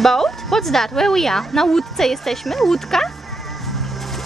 Boat? What's that? Where we are? Na łódce jesteśmy? Łódka?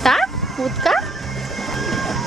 Tak? Łódka?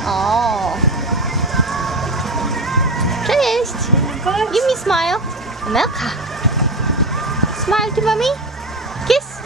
O. Cześć! Give me smile. Amelka. Smile to mommy. Kiss.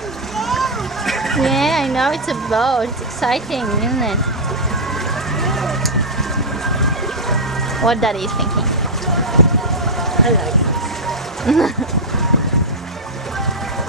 Yeah, I know it's a boat. It's exciting, isn't it? What Daddy is thinking. I like it.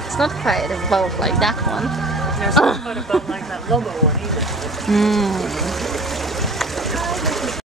It's not quite a boat like that one. There's not quite a boat like that Lobo one either.